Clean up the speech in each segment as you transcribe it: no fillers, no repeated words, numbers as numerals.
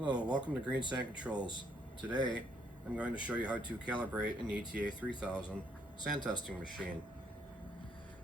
Hello, welcome to Green Sand Controls. Today I'm going to show you how to calibrate an ETA 3000 sand testing machine.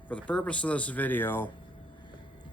For the purpose of this video,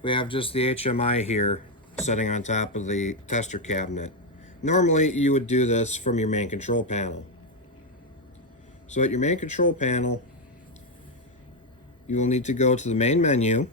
we have just the HMI here sitting on top of the tester cabinet. Normally you would do this from your main control panel. So at your main control panel, you will need to go to the main menu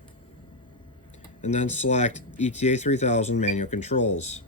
and then select ETA 3000 manual controls.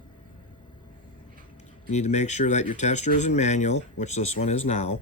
You need to make sure that your tester is in manual, which this one is now,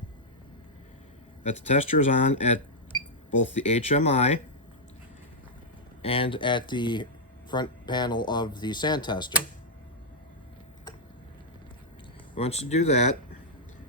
that the tester is on at both the HMI and at the front panel of the sand tester. Once you do that,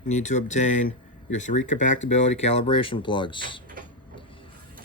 you need to obtain your 3 compactability calibration plugs.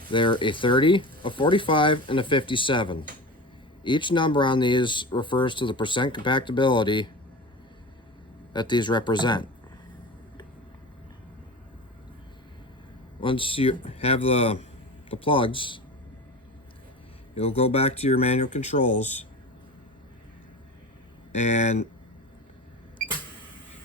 They're a 30, a 45, and a 57. Each number on these refers to the percent compactability that these represent. Once you have the plugs, you'll go back to your manual controls and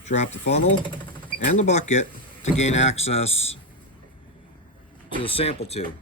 drop the funnel and the bucket to gain access to the sample tube.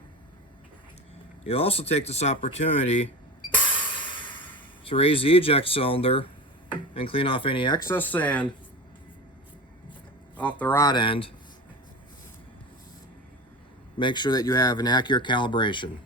You'll also take this opportunity to raise the eject cylinder and clean off any excess sand off the rod end. Make sure that you have an accurate calibration.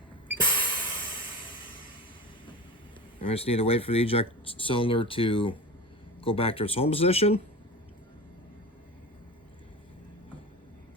I just need to wait for the eject cylinder to go back to its home position.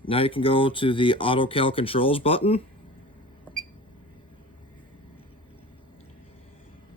Now you can go to the Auto Cal Controls button,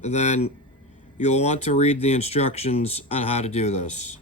and then you'll want to read the instructions on how to do this.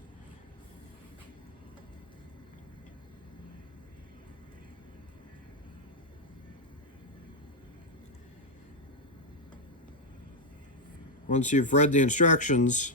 Once you've read the instructions,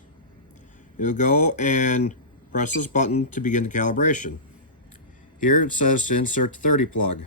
you'll go and press this button to begin the calibration. Here it says to insert the 30 plug.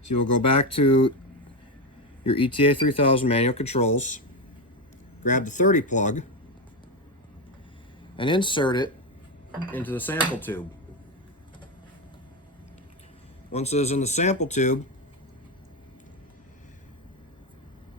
So you'll go back to your ETA 3000 manual controls, grab the 30 plug, and insert it into the sample tube. Once it is in the sample tube,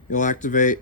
you'll activate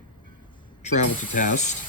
travel to test,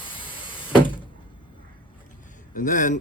and then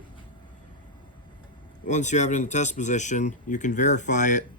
once you have it in the test position, you can verify it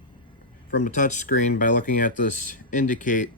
from the touch screen by looking at this indicate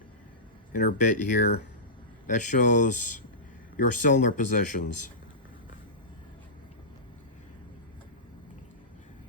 inner bit here that shows your cylinder positions.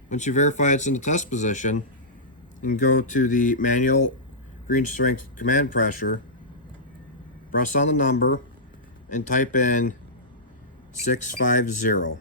Once you verify it's in the test position, you can go to the manual green strength command pressure, press on the number, and type in 650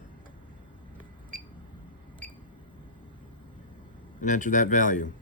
and enter that value.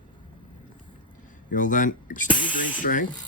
You'll then extend the green strength,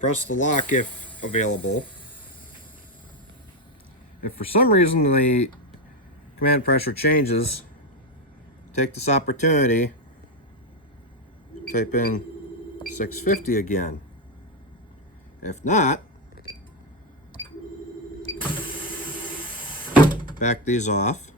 press the lock if available. If for some reason the command pressure changes, take this opportunity, type in 650 again. If not, back these off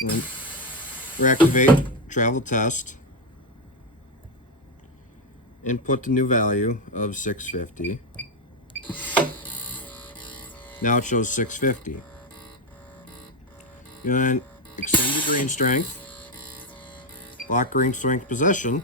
and then reactivate travel test, input the new value of 650. Now it shows 650. You then extend your green strength, lock green strength position,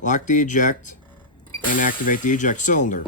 lock the eject, and activate the eject cylinder.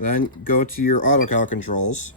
Then go to your Auto Cal controls,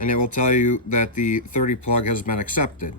and it will tell you that the 30 plug has been accepted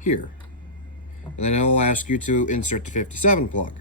here. And then it will ask you to insert the 57 plug.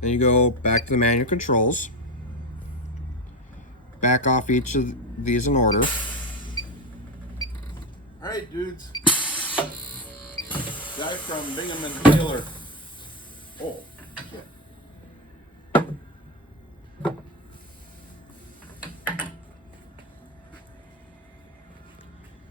Then you go back to the manual controls, back off each of these in order. Alright, dudes. Guy from Bingham and Taylor. Oh, shit.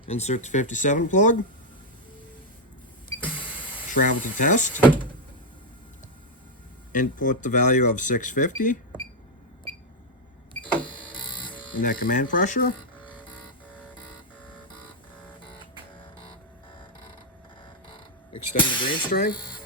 Insert the 57 plug. Travel to test. Input the value of 650. And that command pressure. Extend the grain strength.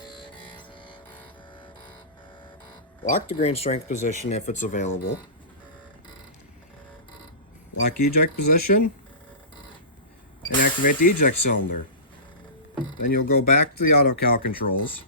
Lock the grain strength position if it's available. Lock eject position. And activate the eject cylinder. Then you'll go back to the AutoCal controls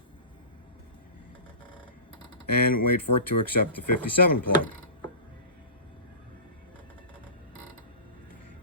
and wait for it to accept the 57 plug.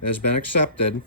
It has been accepted.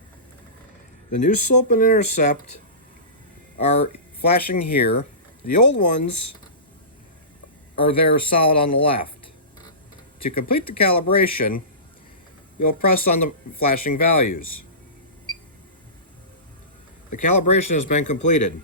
The new slope and intercept are flashing here. The old ones are there solid on the left. To complete the calibration, you'll press on the flashing values. The calibration has been completed.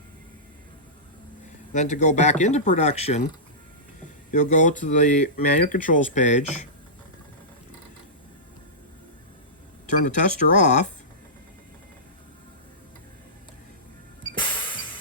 Then to go back into production, you'll go to the manual controls page, turn the tester off,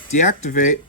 deactivate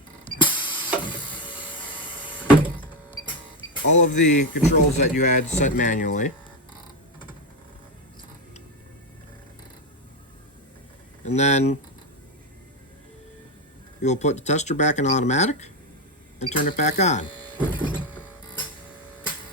all of the controls that you had set manually, and then you'll put the tester back in automatic and turn it back on.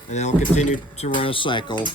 And it'll continue to run a cycle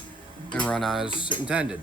and run as intended.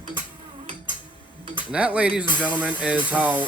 And that, ladies and gentlemen, is how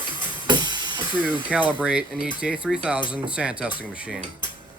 to calibrate an ETA 3000 sand testing machine.